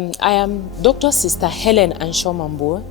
I am Dr. Sister Helen Anshoma.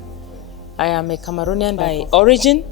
I am a Cameroonian by origin,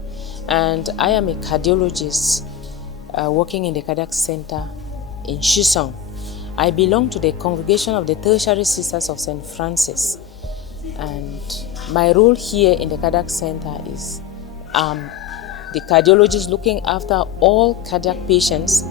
and I am a cardiologist working in the cardiac center in Chisholm. I belong to the congregation of the Tertiary Sisters of St. Francis, and my role here in the cardiac center is the cardiologist looking after all cardiac patients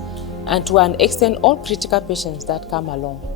and to an extent all critical patients that come along.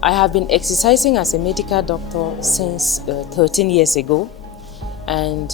I have been exercising as a medical doctor since 13 years ago and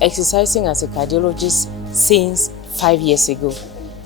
exercising as a cardiologist since 5 years ago,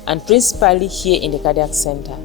and principally here in the cardiac center.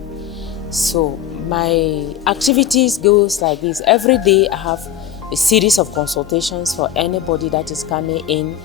So my activities goes like this. Every day I have a series of consultations for anybody that is coming in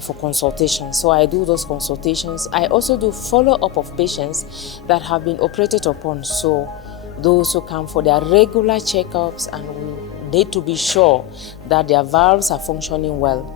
for consultation. So I do those consultations. I also do follow-up of patients that have been operated upon. So those who come for their regular checkups and we need to be sure that their valves are functioning well.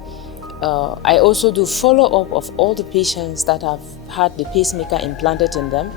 I also do follow-up of all the patients that have had the pacemaker implanted in them.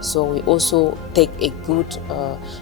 So we also take a good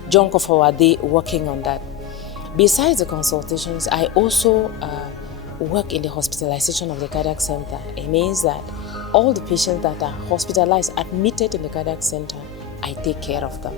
chunk of our day working on that. Besides the consultations, I also work in the hospitalization of the cardiac center. It means that all the patients that are hospitalized, admitted in the cardiac center, I take care of them.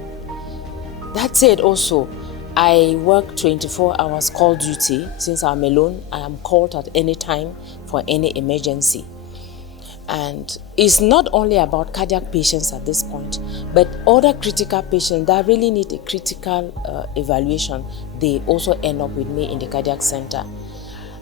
That said, also, I work 24 hours call duty. Since I'm alone, I am called at any time for any emergency. And it's not only about cardiac patients at this point, but other critical patients that really need a critical evaluation, they also end up with me in the cardiac center.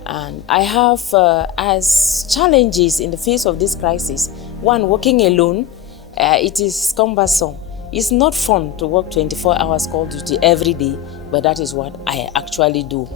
And I have, as challenges in the face of this crisis, one, working alone, it is cumbersome. It's not fun to work 24 hours call duty every day, but that is what I actually do.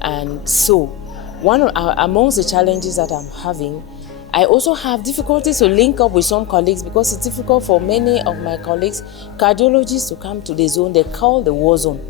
And so, amongst the challenges that I'm having, I also have difficulties to link up with some colleagues because it's difficult for many of my colleagues, cardiologists, to come to the zone. They call the war zone.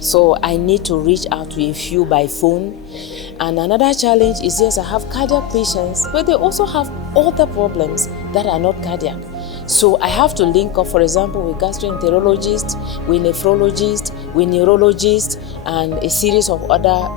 So I need to reach out to a few by phone. And another challenge is, yes, I have cardiac patients, but they also have other problems that are not cardiac. So I have to link up, for example, with gastroenterologists, with nephrologists, with neurologists, and a series of other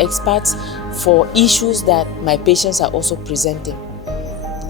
experts for issues that my patients are also presenting.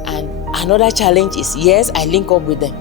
And another challenge is, yes, I link up with them.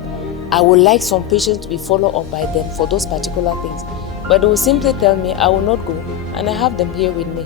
I would like some patients to be followed up by them for those particular things. But they will simply tell me, I will not go, and I have them here with me.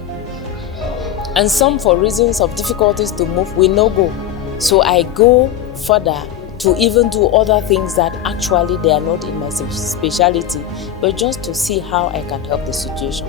And some, for reasons of difficulties to move, will not go. So I go further to even do other things that actually they are not in my specialty, but just to see how I can help the situation.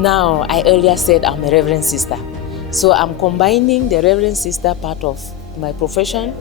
Now, I earlier said I'm a Reverend Sister. So I'm combining the Reverend Sister part of my profession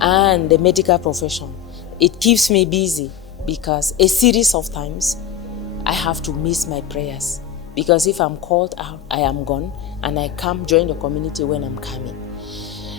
and the medical profession. It keeps me busy because a series of times I have to miss my prayers. Because if I'm called out, I am gone, and I come join the community when I'm coming.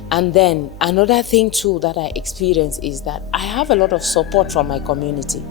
And then another thing too that I experience is that I have a lot of support from my community.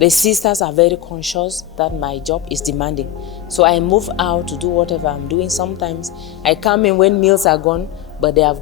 The sisters are very conscious that my job is demanding. So I move out to do whatever I'm doing. Sometimes I come in when meals are gone, but they have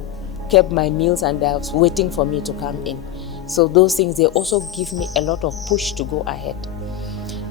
kept my meals and they're waiting for me to come in. So those things, they also give me a lot of push to go ahead.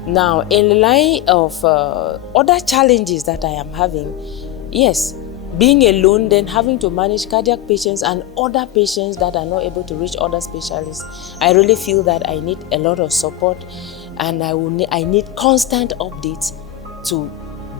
Now, in line of other challenges that I am having, yes, being alone, then having to manage cardiac patients and other patients that are not able to reach other specialists, I really feel that I need a lot of support, and I need constant updates to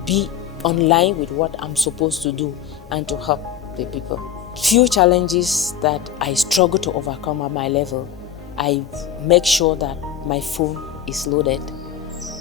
be online with what I'm supposed to do and to help the people. Few challenges that I struggle to overcome at my level. I make sure that my phone is loaded.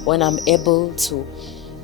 When I'm able to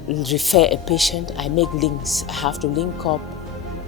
refer a patient, I make links. I have to link up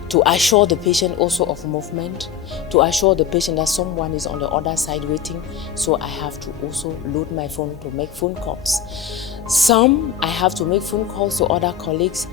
to assure the patient also of movement, to assure the patient that someone is on the other side waiting. So I have to also load my phone to make phone calls. Some, I have to make phone calls to other colleagues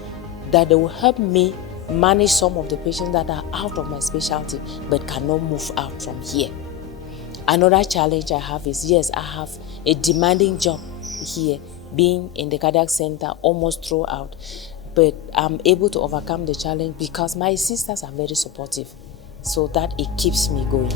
that they will help me manage some of the patients that are out of my specialty but cannot move out from here. Another challenge I have is, yes, I have a demanding job here, being in the cardiac center almost throughout, but I'm able to overcome the challenge because my sisters are very supportive, so that it keeps me going.